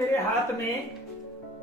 मेरे हाथ में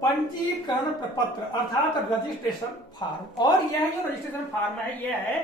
पंजीकरण प्रपत्र अर्थात रजिस्ट्रेशन फार्म। और यह जो रजिस्ट्रेशन फार्म है यह है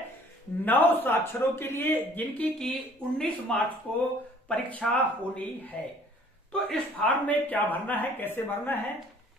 9 साक्षरों के लिए जिनकी की 19 मार्च को परीक्षा होनी है। तो इस फार्म में क्या भरना है, कैसे भरना है,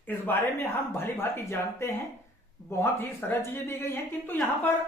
इस बारे में हम भली भांति जानते हैं। बहुत ही सरल चीजें दी गई हैं, किंतु यहाँ पर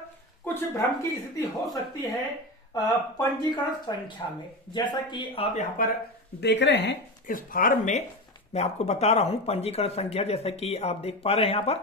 कुछ भ्रम की स्थिति हो सकती है पंजीकरण संख्या में। जैसा कि आप यहाँ पर देख रहे हैं इस फार्म में मैं आपको बता रहा हूं पंजीकरण संख्या, जैसा कि आप देख पा रहे हैं यहाँ पर।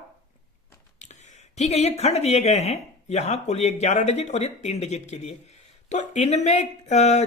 ठीक है, ये खंड दिए गए हैं यहाँ कुल ये 11 डिजिट और ये 3 डिजिट के लिए। तो इनमें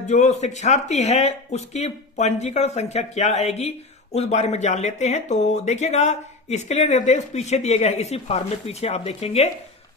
जो शिक्षार्थी है उसकी पंजीकरण संख्या क्या आएगी उस बारे में जान लेते हैं। तो देखिएगा इसके लिए निर्देश पीछे दिए गए हैं, इसी फार्म में पीछे आप देखेंगे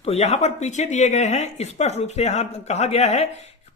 तो यहाँ पर पीछे दिए गए हैं। स्पष्ट रूप से यहाँ कहा गया है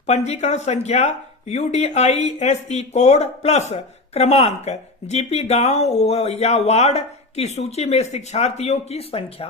पंजीकरण संख्या UDISE कोड प्लस क्रमांक जीपी गांव या वार्ड की सूची में शिक्षार्थियों की संख्या।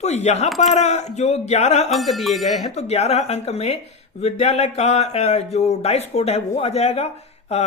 तो यहाँ पर जो 11 अंक दिए गए हैं तो 11 अंक में विद्यालय का जो डाइस कोड है वो आ जाएगा।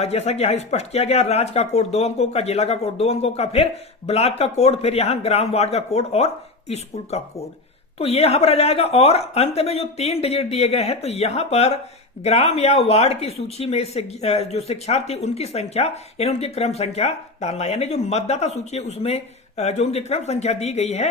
जैसा कि यहाँ स्पष्ट किया गया, राज्य का कोड 2 अंकों का, जिला का कोड 2 अंकों का, फिर ब्लॉक का कोड, फिर यहाँ ग्राम वार्ड का कोड और स्कूल का कोड। तो ये यहाँ पर आ जाएगा। और अंत में जो 3 डिजिट दिए गए हैं तो यहाँ पर ग्राम या वार्ड की सूची में से जो शिक्षार्थी उनकी संख्या यानी उनकी क्रम संख्या डालना, यानी जो मतदाता सूची है उसमें जो उनकी क्रम संख्या दी गई है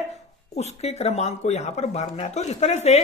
उसके क्रमांक को यहाँ पर भरना है। तो इस तरह से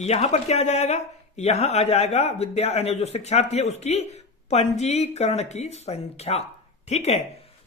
यहाँ पर क्या आ जाएगा, यहाँ आ जाएगा जो शिक्षार्थी है उसकी पंजीकरण की संख्या। ठीक है,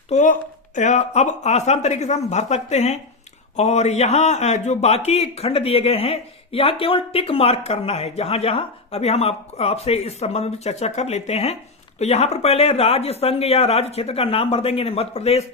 तो अब आसान तरीके से हम भर सकते हैं। और यहाँ जो बाकी खंड दिए गए हैं यहाँ केवल टिक मार्क करना है जहां जहां अभी हम आपसे इस संबंध में चर्चा कर लेते हैं। तो यहाँ पर पहले राज्य संघ या राज्य क्षेत्र का नाम भर देंगे, मध्य प्रदेश।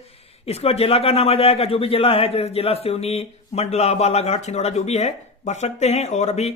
इसके बाद जिला का नाम आ जाएगा, जो भी जिला है, जैसे जिला सिवनी, मंडला, बालाघाट, छिंदवाड़ा जो भी है भर सकते हैं। और अभी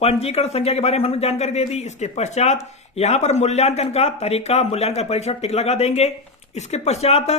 पंजीकरण संख्या के बारे में हमने जानकारी दे दी। इसके पश्चात यहाँ पर मूल्यांकन का तरीका, मूल्यांकन परीक्षा टिक लगा देंगे। इसके पश्चात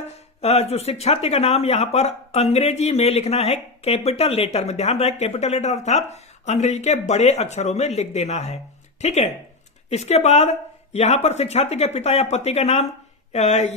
जो शिक्षार्थी का नाम यहाँ पर अंग्रेजी में लिखना है, कैपिटल लेटर में, ध्यान रहे कैपिटल लेटर अर्थात अंग्रेजी के बड़े अक्षरों में लिख देना है। ठीक है, इसके बाद यहाँ पर शिक्षार्थी के पिता या पति का नाम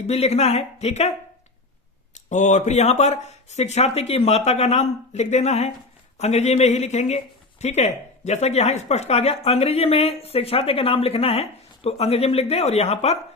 भी लिखना है। ठीक है, और फिर यहाँ पर शिक्षार्थी की माता का नाम लिख देना है, अंग्रेजी में ही लिखेंगे। ठीक है, जैसा कि यहाँ स्पष्ट कहा गया अंग्रेजी में शिक्षार्थी का नाम लिखना है तो अंग्रेजी में लिख दे, और यहाँ पर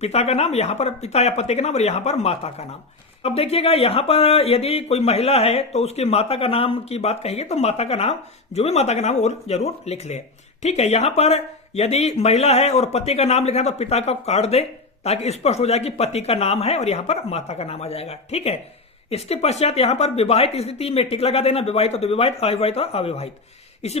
पिता का नाम, यहाँ पर पिता या पति का नाम, और यहाँ पर माता का नाम। अब देखिएगा यहाँ पर यदि कोई महिला है तो उसकी माता का नाम की बात कहिए तो माता का नाम, जो भी माता का नाम वो जरूर लिख ले। ठीक है, यहाँ पर यदि महिला है और पति का नाम लिखना है तो पिता का काट दे ताकि स्पष्ट हो जाए कि पति का नाम है और यहाँ पर माता का नाम आ जाएगा। ठीक है, इसके पश्चात यहाँ पर विवाहित स्थिति में टिक लगा देना, विवाहित तो विवाहित, अविवाहित तो अविवाहित। इसी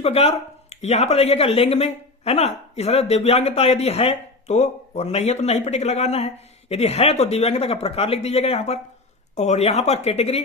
प्रकार यहाँ पर देखिएगा लिंग में है ना, इस तरह दिव्यांगता यदि है तो, और नहीं है तो नहीं पे टिक लगाना है। यदि है तो दिव्यांगता का प्रकार लिख दीजिएगा यहाँ पर। और यहाँ पर कैटेगरी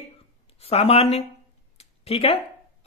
सामान्य, ठीक है,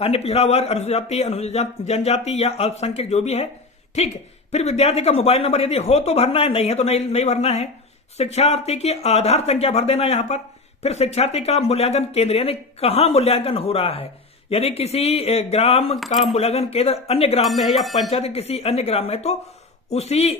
अन्य पिछड़ा वर्ग, अनुसूचित जाति, अनुसूचित जनजाति या अल्पसंख्यक जो भी है। ठीक है, फिर विद्यार्थी का मोबाइल नंबर यदि हो तो भरना है, नहीं है तो नहीं भरना है। शिक्षार्थी की आधार संख्या भर देना यहाँ पर। फिर शिक्षार्थी का मूल्यांकन केंद्र यानी कहाँ मूल्यांकन हो रहा है, यदि किसी ग्राम का मूल्यांकन केंद्र अन्य ग्राम में है या पंचायत किसी अन्य ग्राम में है तो उसी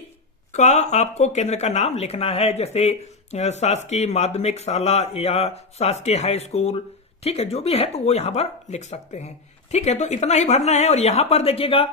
का आपको केंद्र का नाम लिखना है, जैसे शासकीय माध्यमिक शाला या शासकीय हाई स्कूल। ठीक है, जो भी है तो वो यहाँ पर लिख सकते हैं। ठीक है, तो इतना ही भरना है। और यहाँ पर देखिएगा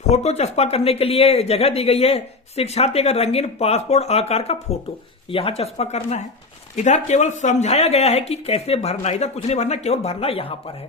फोटो चस्पा करने के लिए जगह दी गई है, शिक्षार्थी का रंगीन पासपोर्ट आकार का फोटो यहाँ चस्पा करना है। इधर केवल समझाया गया है कि कैसे भरना, इधर कुछ नहीं भरना, केवल भरना यहाँ पर है।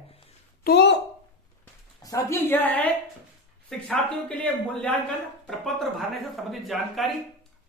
तो साथियों यह है शिक्षार्थियों के लिए मूल्यांकन प्रपत्र भरने से संबंधित जानकारी।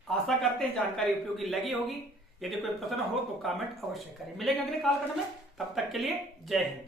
आशा करते हैं जानकारी उपयोगी लगी होगी। यदि कोई प्रश्न हो तो कमेंट अवश्य करें। मिलेंगे अगले कालखंड में, तब तक के लिए जय हिंद।